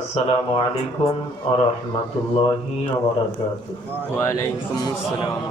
আসসালামু আলাইকুম ওয়া রাহমাতুল্লাহি ওয়া বারাকাতুহু। ওয়া আলাইকুমুস সালাম ওয়া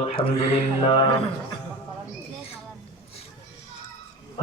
রাহমাতুল্লাহ।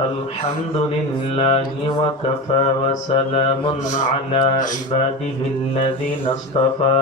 আলহামদুলিল্লাহি ওয়া কাফা ওয়া সালামুন আলা ইবাদিহিল্লাযীনা ইসতাফা।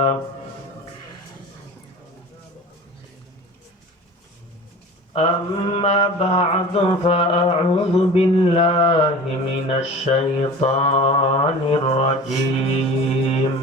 أما بعد فأعوذ بالله من الشيطان الرجيم.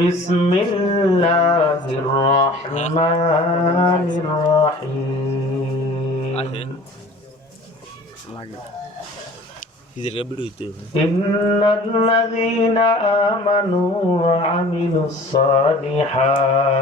بسم الله الرحمن الرحيم. إن الذين آمنوا وعملوا الصالحات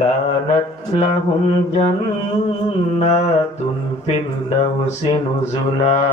كانت لهم جنات الفردوس نزلا.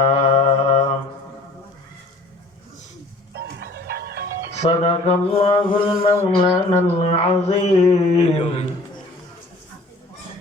صدق الله المولانا العظيم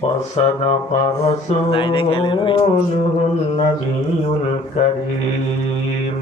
وصدق رسوله النبي الكريم.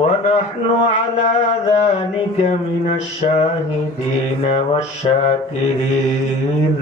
ونحن على ذلك من الشاهدين والشاكرين.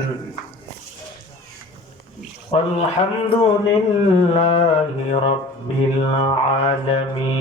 والحمد لله رب العالمين.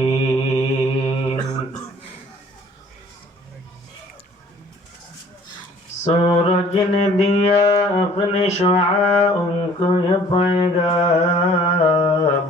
सूरज ने दिया अपने शुआओं को ये पैगाम,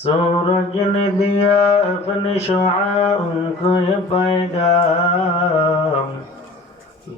सूरज ने दिया अपने शुआओं को ये पैगाम।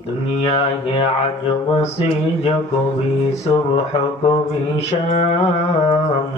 दुनिया ये अजब सी जो कभी सुबह कभी शाम,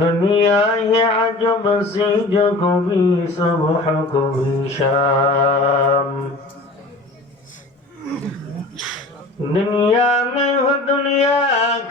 दुनिया ये अजब सी जो कभी सुबह कभी शाम। दुनिया में हो दुनिया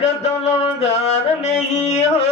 का तलवार नहीं हो,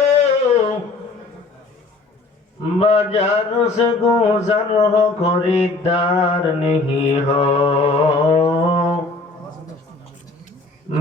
बाजारों से गुजर हो खरीदार नहीं हो,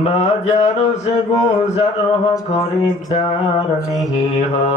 बाजारों से गुजर हो खरीदार नहीं हो।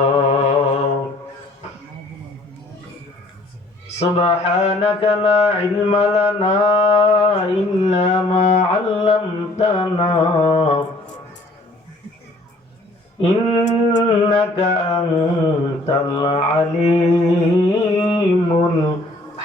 सुब्हानक ला इल्म लना इल्ला मा अल्लमतना इन्नका अंतल अलीमुल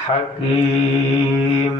हकीम।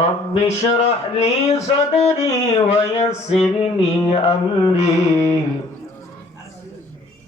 रब्बि इश्रह ली सदरी वयस्सिर ली अमरी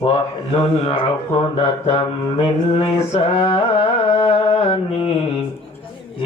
वाहलुल उक़दतम मिन लिसानी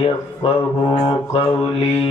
यफ़क़हू क़ौली।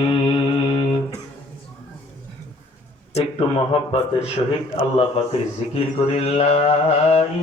একটু মহব্বতের সহিত আল্লাহ পাকের জিকির করি। লা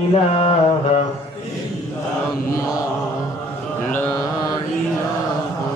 ইলাহা ইল্লাল্লাহ, লা ইলাহা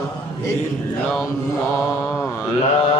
ইল্লাল্লাহ, লা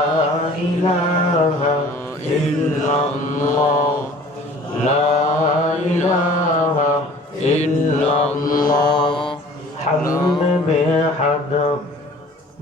ইলাহা ইল্লাল্লাহ, লা ইলাহা ইল্লাল্লাহ। হামদ বেহাদ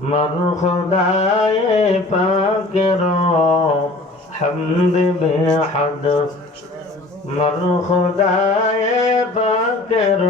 মর খুদায়ে পাকের, حمد بحد مر خدائے پاکر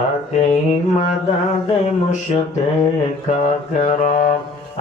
آکے مدد مشتقہ کرا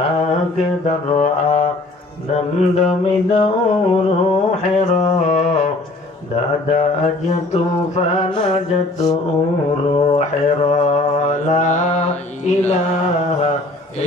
آکے در آدم دم روح را دادا اجتو فنجتو روح را لا الہ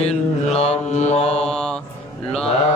الا اللہ لا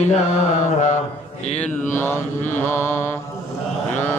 ইলাহা ইল্লাল্লাহ, লা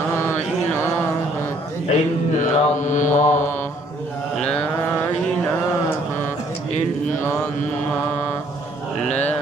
ইলাহা ইল্লাল্লাহ, লা ইলাহা ইল্লাল্লাহ, লা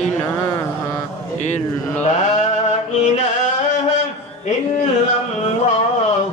ইলাহা ইল্লাল্লাহ, লা ইলাহা ইল্লাল্লাহ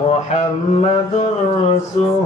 মুহাম্মাদুর রাসূলুল্লাহ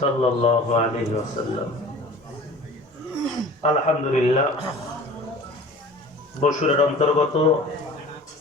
সাল্লাল্লাহু আলাইহি ওয়াসাল্লাম। আলহামদুলিল্লাহ, বসুরের অন্তর্গত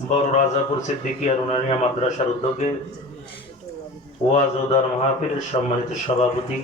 বড় রাজাপুর সিদ্দিকিয়া রুনানিয়া মাদ্রাসার উদ্যোগে ওয়াজ ও দার মাহফিলের সম্মানিত সভাপতি,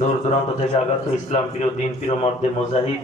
দূর দূরান্ত থেকে আগত ইসলাম প্রিয়, দিন প্রিয়, মর্দে মুজাহিদ,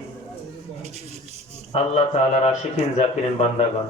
আল্লাহ তাআলার আশিকিন জাকিরিন বান্দাগণ,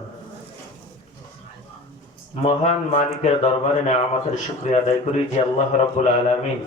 মহান মালিকের দরবারে নেয়ামতের শুকরিয়া আদায় করি যে আল্লাহ রাব্বুল আলামিন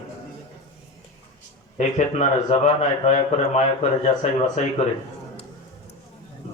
এই ফিতনার জামানায় দয়া করে, মায়া করে, যাচাই বাছাই করে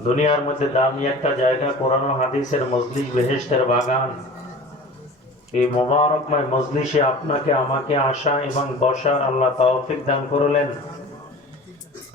দুনিয়ার মধ্যে দামি একটা জায়গা, কোরআন ও হাদিসের মজলিস, বেহেশতের বাগান, এই মোবারকময় মজলিসে আপনাকে আমাকে আসা এবং বসার আল্লাহ তৌফিক দান করলেন।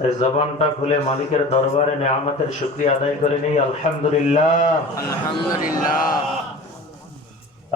এই জবানটা খুলে মালিকের দরবারে নেয়ামতের শুকরিয়া আদায় করে নেই আলহামদুলিল্লাহ। আলহামদুলিল্লাহ।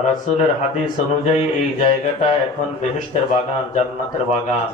রাসূলের হাদিস অনুযায়ী এই জায়গাটা এখন বেহেশতের বাগান, জান্নাতের বাগান।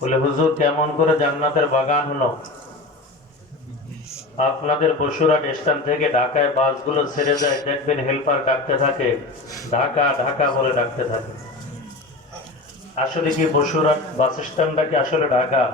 বলে হুজুর কেমন করে জান্নাতের বাগান হলো? আপনাদের বসুরহাট স্ট্যান্ড থেকে ঢাকায় বাসগুলো ছেড়ে যায়, দেখবেন হেল্পার ডাকতে থাকে, ঢাকা ঢাকা বলে ডাকতে থাকে। আসলে কি বসুরহাট বাস স্ট্যান্ডটা কি আসলে ঢাকা?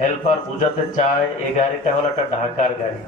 হেল্পার বুঝাতে চায় এই গাড়িটা হলো একটা ঢাকার গাড়ি।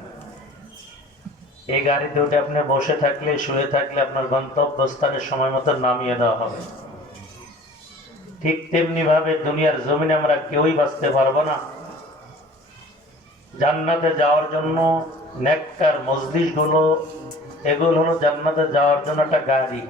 এই গাড়িতে উঠে আপনি বসে থাকলে, শুয়ে থাকলে আপনার গন্তব্যস্থানের সময় মতো নামিয়ে দেওয়া হবে। ঠিক তেমনি ভাবে দুনিয়ার জমিনে আমরা কেউই বাঁচতে পারবো না। জান্নাতে যাওয়ার জন্য নেককার মজলিস গুলো, এগুলো হলো জান্নাতে যাওয়ার জন্য একটা গাড়ি।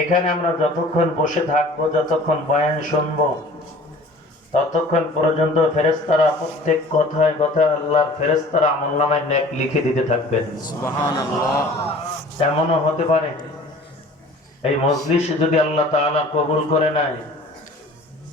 এখানে আমরা যতক্ষণ বসে থাকবো, যতক্ষণ বয়ান শুনবো, ততক্ষণ পর্যন্ত ফেরেশতারা প্রত্যেক কথায় কথায় আল্লাহর ফেরেশতারা আমলনামায় নেক লিখে দিতে থাকবেন। সুবহানাল্লাহ। এমনও হতে পারে এই মজলিস যদি আল্লাহ তাআলা কবুল করে নেয়,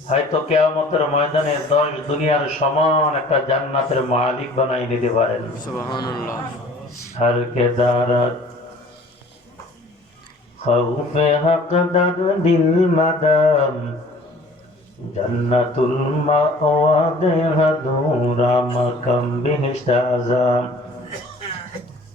হয়তো কিয়ামতের ময়দানে 10 দুনিয়ার সমান একটা জান্নাতের মালিক বানাই দিতে পারেন। সুবহানাল্লাহ। হর কে দারত খৌফে হক দর দিল মাদাম জান্নাতুল মাওয়া দেহদুরা মাকাম বিহিশত আযাম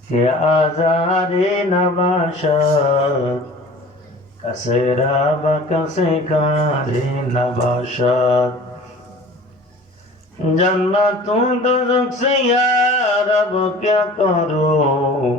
কে আযারে নবাশত কাসেরা বা কাসে কারে নবাশত जन्नतु दोज़ख से या रब क्या करूं,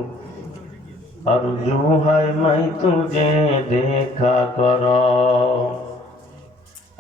अर्जू है मैं तुझे देखा करो।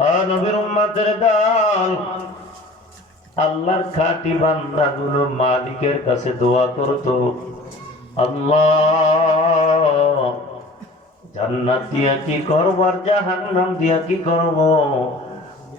और नबीर उम्मतेर दल আল্লাহর খাঁটি বান্দাগুলো মালিকের কাছে দোয়া করতো, আল্লাহ জান্নাত দিয়া কি করব আর জাহান্নাম দিয়া কি করব,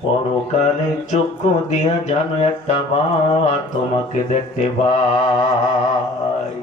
পরকালে চক্ষু দিয়া জানো একটা বার তোমাকে দেখতে পাই।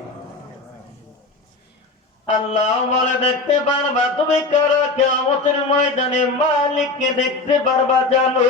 আল্লাহ বলে দেখতে পারবা তুমি কারা? কিয়ামতের ময়দানে মালিককে দেখতে পারবা জানো?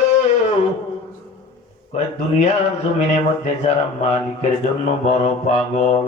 কয় দুনিয়ার জমিনের মধ্যে যারা মালিকের জন্য বড় পাগল,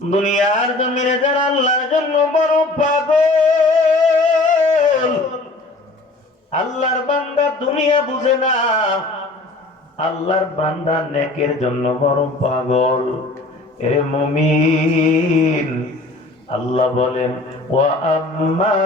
দুনিয়ার জমিনে যারা আল্লাহর জন্য বড় পাগল, আল্লাহর বান্দা দুনিয়া বুঝে না, আল্লাহর বান্দা নেকের জন্য বড় পাগল। এ মুমিন, আল্লাহ বলেন ওয়া আম্মা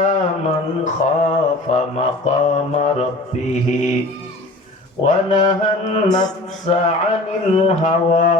মান খাফা মাকামা রাব্বিহি ওয়া নাহান নাফসা আনিল হাওয়া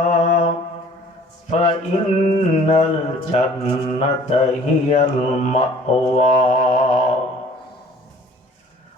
ফাইন্নাল জান্নাতা হিয়াল মাওয়া।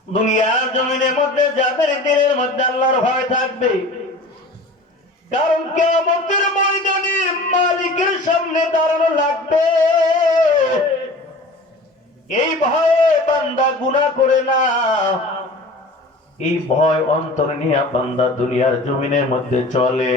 দুনিয়ার জমিনের মধ্যে যাদের দিলের মধ্যে আল্লাহর ভয় থাকবে, কারণ কিয়ামতের ময়দানে মালিকের সামনে দাঁড়ানো লাগবে, এই ভয়ে বান্দা গুনাহ করে না, এই ভয় অন্তর নিয়ে বান্দা দুনিয়ার জমিনের মধ্যে চলে।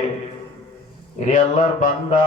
রে আল্লাহর বান্দা,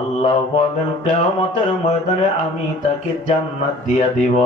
আল্লাহ বলেন কিয়ামতের ময়দানে আমি তাকে জান্নাত দিয়া দিব।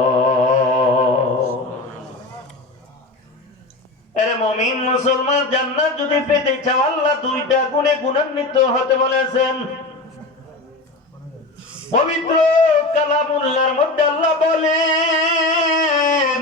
আরে মুমিন মুসলমান, জান্নাত যদি পেতে চাও আল্লাহ দুইটা গুণে গুণান্বিত হতে বলেছেন। পবিত্র কালামুল্লাহর মধ্যে আল্লাহ বলেন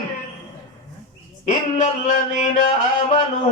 ইন্নাল্লাযীনা আমানু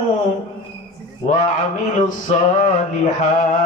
ওয়া আমিলুস সালিহাত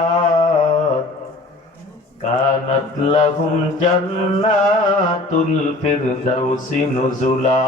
কানাত লাহুম জান্নাতুল ফিরদাউসি নুজুলা।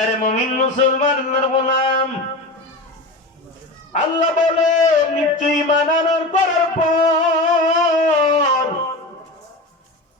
আরে মুমিন মুসলমানের গোলাম, আল্লাহ বলে নিশ্চয়ই ঈমান আনার করার পর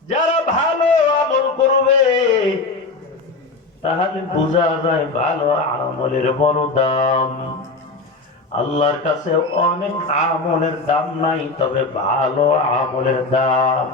যারা ভালো আমল করবে তাহলে বোঝা যায় ভালো আমলের বড় দাম। আল্লাহর কাছে অনেক আমলের দাম নাই, তবে ভালো আমলের দাম।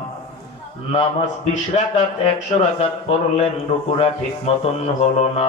নামাজ 20 রাকাত 100 রাকাত পড়লেন, রুকুটা ঠিক মতন হলো না,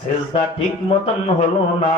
সিজদা ঠিক মতন হলো না,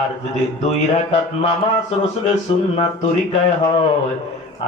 আর যদি 2 রাকাত নামাজ রাসূলের সুন্নাত তরিকায় হয়,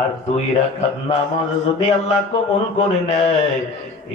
আর 2 রাকাত নামাজ যদি আল্লাহ কবুল করে নেয়,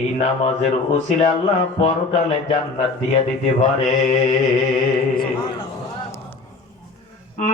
এই নামাজের উসিলা আল্লাহ পরকালে জান্নাত দিয়ে দিতে পারে।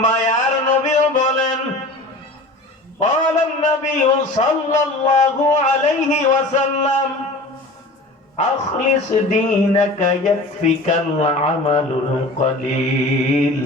মায়ার নবীও বলেন, قال النبي صلى الله عليه وسلم أخلص دينك يكفيك العمل القليل।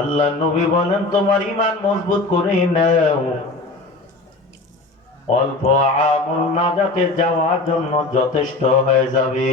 আল্লাহ নবী বলেন, তোমার ঈমান মজবুত করে নাও, অল্প আমল নাজাতে যাওয়ার জন্য যথেষ্ট হয়ে যাবে।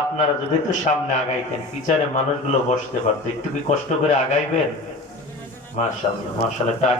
আপনারা যদি একটু সামনে আগাইতেন, পিছনে মানুষগুলো বসতে পারতো, একটু কি কষ্ট করে আগাইবেন? মাশাআল্লাহ মাশাআল্লাহ।